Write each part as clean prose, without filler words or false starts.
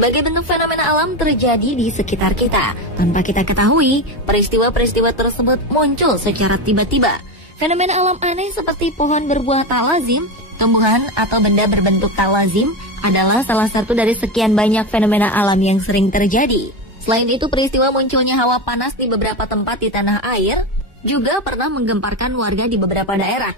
Berbagai bentuk fenomena alam terjadi di sekitar kita. Tanpa kita ketahui, peristiwa-peristiwa tersebut muncul secara tiba-tiba. Fenomena alam aneh seperti pohon berbuah tak lazim, tumbuhan atau benda berbentuk tak lazim adalah salah satu dari sekian banyak fenomena alam yang sering terjadi. Selain itu, peristiwa munculnya hawa panas di beberapa tempat di tanah air juga pernah menggemparkan warga di beberapa daerah.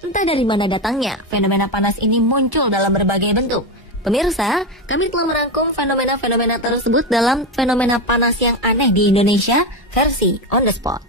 Entah dari mana datangnya, fenomena panas ini muncul dalam berbagai bentuk. Pemirsa, kami telah merangkum fenomena-fenomena tersebut dalam fenomena panas yang aneh di Indonesia versi On The Spot.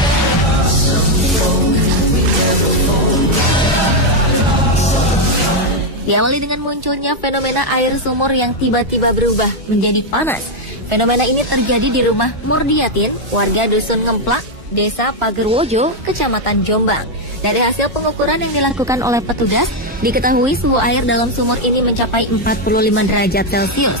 Diawali dengan munculnya fenomena air sumur yang tiba-tiba berubah menjadi panas. Fenomena ini terjadi di rumah Mordiatin, warga Dusun Ngemplak, Desa Pagerwojo, Kecamatan Jombang. Dari hasil pengukuran yang dilakukan oleh petugas, diketahui suhu air dalam sumur ini mencapai 45 derajat Celcius.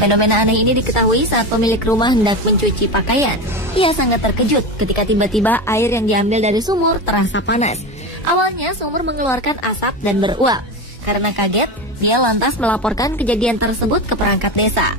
Fenomena aneh ini diketahui saat pemilik rumah hendak mencuci pakaian. Ia sangat terkejut ketika tiba-tiba air yang diambil dari sumur terasa panas. Awalnya sumur mengeluarkan asap dan beruap. Karena kaget, dia lantas melaporkan kejadian tersebut ke perangkat desa.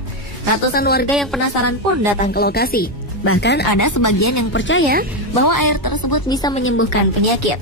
Ratusan warga yang penasaran pun datang ke lokasi. Bahkan ada sebagian yang percaya bahwa air tersebut bisa menyembuhkan penyakit.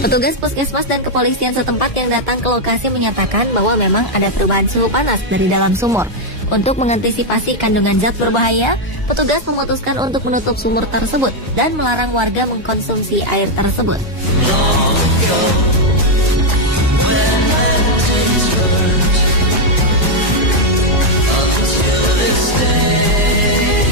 Petugas puskesmas dan kepolisian setempat yang datang ke lokasi menyatakan bahwa memang ada perubahan suhu panas dari dalam sumur. Untuk mengantisipasi kandungan zat berbahaya, petugas memutuskan untuk menutup sumur tersebut dan melarang warga mengkonsumsi air tersebut.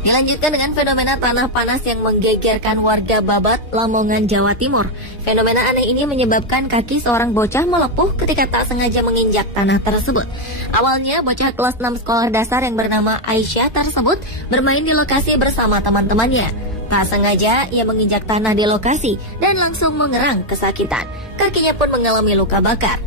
Dilanjutkan dengan fenomena tanah panas yang menggegerkan warga Babat, Lamongan, Jawa Timur. Fenomena aneh ini menyebabkan kaki seorang bocah melepuh ketika tak sengaja menginjak tanah tersebut. Awalnya, bocah kelas 6 sekolah dasar yang bernama Aisyah tersebut bermain di lokasi bersama teman-temannya. Tak sengaja, ia menginjak tanah di lokasi dan langsung mengerang kesakitan. Kakinya pun mengalami luka bakar.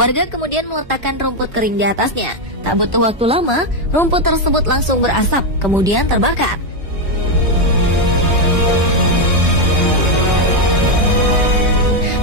Warga kemudian meletakkan rumput kering di atasnya. Tak butuh waktu lama, rumput tersebut langsung berasap, kemudian terbakar.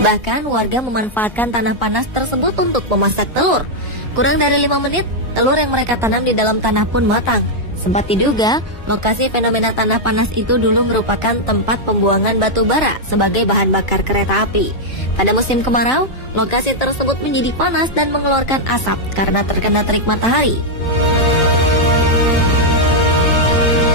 Bahkan warga memanfaatkan tanah panas tersebut untuk memasak telur. Kurang dari 5 menit, telur yang mereka tanam di dalam tanah pun matang. Sempat diduga, lokasi fenomena tanah panas itu dulu merupakan tempat pembuangan batu bara sebagai bahan bakar kereta api. Pada musim kemarau, lokasi tersebut menjadi panas dan mengeluarkan asap karena terkena terik matahari.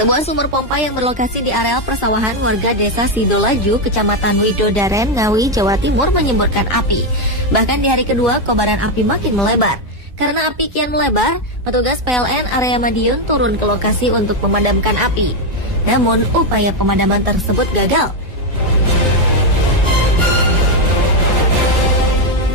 Sebuah sumur pompa yang berlokasi di areal persawahan warga desa Sidolaju, Kecamatan Widodaren, Ngawi, Jawa Timur menyemburkan api. Bahkan di hari kedua, kobaran api makin melebar. Karena api kian melebar, petugas PLN area Madiun turun ke lokasi untuk memadamkan api. Namun, upaya pemadaman tersebut gagal.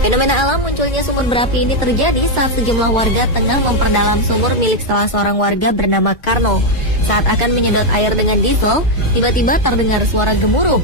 Fenomena alam munculnya sumur berapi ini terjadi saat sejumlah warga tengah memperdalam sumur milik salah seorang warga bernama Karno. Saat akan menyedot air dengan diesel, tiba-tiba terdengar suara gemuruh.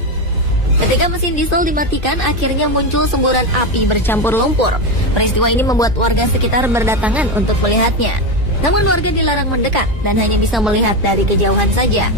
Ketika mesin diesel dimatikan, akhirnya muncul semburan api bercampur lumpur. Peristiwa ini membuat warga sekitar berdatangan untuk melihatnya. Namun warga dilarang mendekat dan hanya bisa melihat dari kejauhan saja.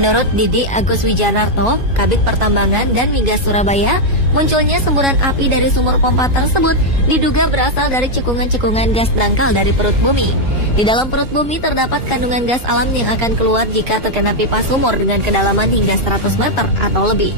Menurut Didi Agus Wijanarto, Kabid Pertambangan dan Migas Surabaya, munculnya semburan api dari sumur pompa tersebut diduga berasal dari cekungan-cekungan gas dangkal dari perut bumi. Di dalam perut bumi terdapat kandungan gas alam yang akan keluar jika terkena pipa sumur dengan kedalaman hingga 100 meter atau lebih.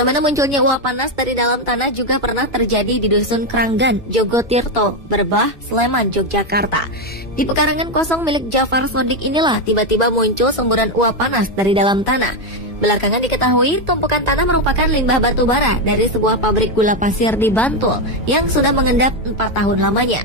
Fenomena munculnya uap panas dari dalam tanah juga pernah terjadi di Dusun Kranggan, Jogotirto, Berbah, Sleman, Yogyakarta. Di pekarangan kosong milik Jafar Sodik inilah tiba-tiba muncul semburan uap panas dari dalam tanah. Belakangan diketahui tumpukan tanah merupakan limbah batu bara dari sebuah pabrik gula pasir di Bantul yang sudah mengendap 4 tahun lamanya.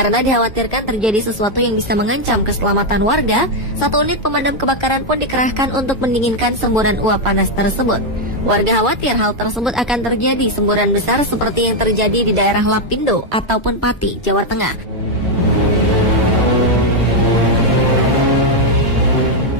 Karena dikhawatirkan terjadi sesuatu yang bisa mengancam keselamatan warga, 1 unit pemadam kebakaran pun dikerahkan untuk mendinginkan semburan uap panas tersebut. Warga khawatir hal tersebut akan terjadi semburan besar seperti yang terjadi di daerah Lapindo ataupun Pati, Jawa Tengah.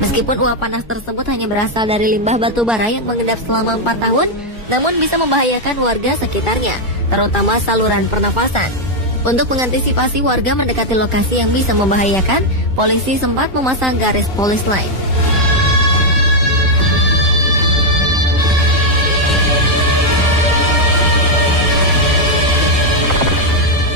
Meskipun uap panas tersebut hanya berasal dari limbah batu bara yang mengendap selama 4 tahun, namun bisa membahayakan warga sekitarnya, terutama saluran pernafasan. Untuk mengantisipasi warga mendekati lokasi yang bisa membahayakan, polisi sempat memasang garis polis line.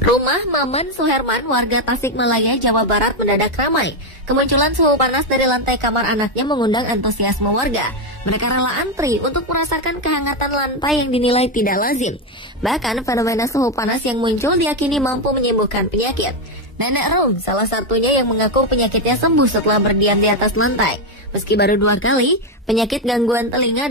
Rumah Maman Suherman, warga Tasikmalaya, Jawa Barat mendadak ramai. Kemunculan suhu panas dari lantai kamar anaknya mengundang antusiasme warga. Mereka rela antri untuk merasakan kehangatan lantai yang dinilai tidak lazim. Bahkan fenomena suhu panas yang muncul diyakini mampu menyembuhkan penyakit. Nenek Rum salah satunya yang mengaku penyakitnya sembuh setelah berdiam di atas lantai. Meski baru 2 kali, penyakit gangguan telinga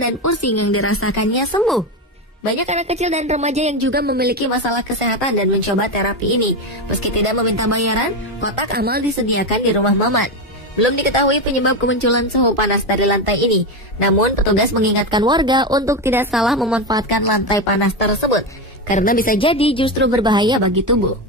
dan pusing yang dirasakannya sembuh. Banyak anak kecil dan remaja yang juga memiliki masalah kesehatan dan mencoba terapi ini. Meski tidak meminta bayaran, kotak amal disediakan di rumah Maman. Belum diketahui penyebab kemunculan suhu panas dari lantai ini. Namun petugas mengingatkan warga untuk tidak salah memanfaatkan lantai panas tersebut, karena bisa jadi justru berbahaya bagi tubuh.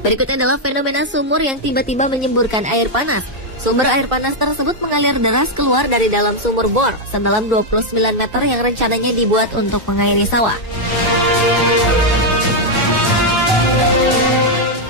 Berikutnya adalah fenomena sumur yang tiba-tiba menyemburkan air panas. Sumber air panas tersebut mengalir deras keluar dari dalam sumur bor sedalam 29 meter yang rencananya dibuat untuk mengairi sawah.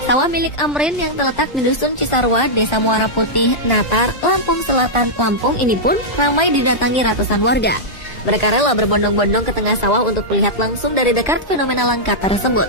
Sawah milik Amrin yang terletak di Dusun Cisarua, Desa Muara Putih, Natar, Lampung Selatan, Lampung ini pun ramai didatangi ratusan warga. Mereka rela berbondong-bondong ke tengah sawah untuk melihat langsung dari dekat fenomena langka tersebut.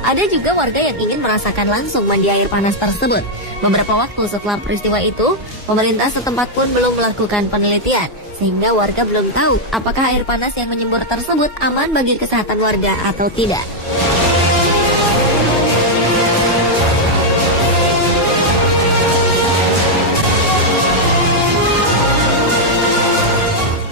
Ada juga warga yang ingin merasakan langsung mandi air panas tersebut. Beberapa waktu setelah peristiwa itu, pemerintah setempat pun belum melakukan penelitian, sehingga warga belum tahu apakah air panas yang menyembur tersebut aman bagi kesehatan warga atau tidak.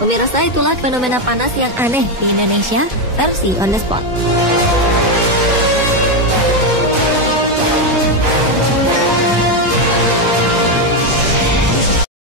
Pemirsa, itulah fenomena panas yang aneh di Indonesia versi On The Spot.